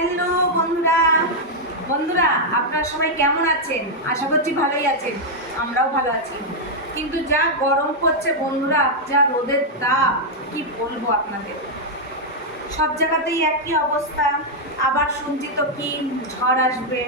Hello বন্ধুরা বন্ধুরা আপনারা সবাই কেমন আছেন? আশা করছি ভালোই আছেন। আমরাও ভালো আছি। কিন্তু যা গরম পড়ছে বন্ধুরা, যা রোদের তাপ, কি বলবো আপনাদের। সব জায়গাতেই একই অবস্থা। আবার শুনছি তো কি ঝড় আসবে।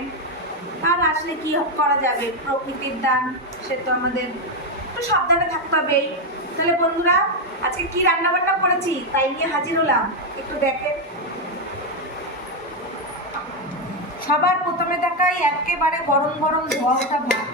আর আসলে কি করা যাবে, প্রকৃতির দান, সে তো আমাদের একটু সাবধানে থাকতে হবেই। তাহলে বন্ধুরা, আজকে কি রান্না বান্না করেছি তাই নিয়ে হাজির হলাম, একটু দেখেন। সবার প্রথমে দেখাই একেবারে গরম গরম ধোয়া ওঠা ভাত।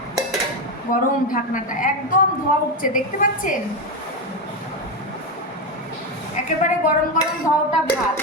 গরম ঢাকনাটা একদম ধোয়া উঠছে, দেখতে পাচ্ছেন? একেবারে গরম গরম ধোয়া ওঠা ভাত।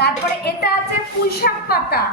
তারপরে এটা আছে পুঁই শাক পাতা।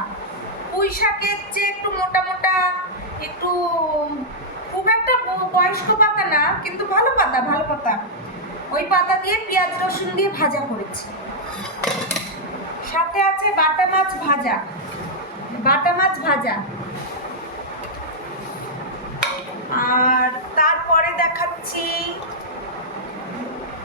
পুঁই শাকের যে একটু মোটা মোটা, একটু খুব একটা বয়স্ক পাতা না, কিন্তু ভালো পাতা, ভালো পাতা। ওই পাতা দিয়ে পেঁয়াজ রসুন দিয়ে ভাজা করেছি। সাথে আছে বাটা মাছ ভাজা, বাটা মাছ ভাজা। আর তারপরে দেখাচ্ছি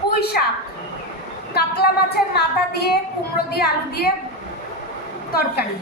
পুঁই শাক, কাতলা মাছের মাথা দিয়ে, কুমড়ো দিয়ে, আলু দিয়ে তরকারি,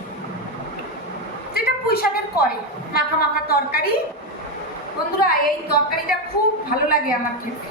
যেটা পুঁই শাকের করে মাখা মাখা তরকারি। বন্ধুরা, এই তরকারিটা খুব ভালো লাগে আমার খেতে।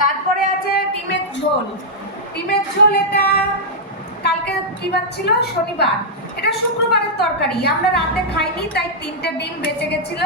তারপরে আছে ডিমের ঝোল। ডিমের ঝোল এটা কালকে কি বার ছিল? শনিবার। এটা শুক্রবারের তরকারি, আমরা রাতে খাইনি, তাই 3টে ডিম বেঁচে গেছিল।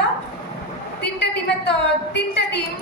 3টে ডিম।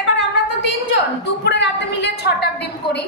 এবার আমরা তো 3জন, দুপুরে রাতে মিলে 6টা ডিম করি।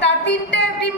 তা 3টে ডিম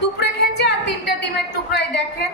দুপুরে খেয়েছি, আর 3টে ডিমের টুকরোই দেখেন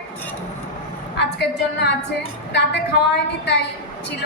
আজকের জন্য আছে। রাতে খাওয়া হয়নি তাই ছিল,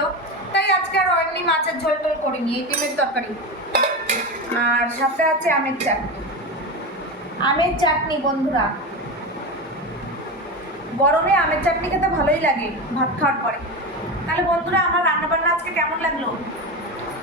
তাই আজকে আর এমনি মাছের ঝোল টোল করিনি, এই ডিমের তরকারি। আর সাথে আছে আমের চাটনি। আমের চাটনি বন্ধুরা, গরমে আমের চাটনি খেতে ভালোই লাগে ভাত খাওয়ার পরে। তাহলে বন্ধুরা, আমার রান্নাবান্না আজকে কেমন লাগলো?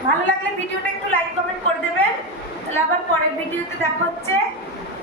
ভালো লাগলে ভিডিওটা একটু লাইক কমেন্ট করে দেবেন। তাহলে আবার পরের ভিডিওতে দেখা হচ্ছে।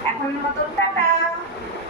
এখনের মতন টাটা।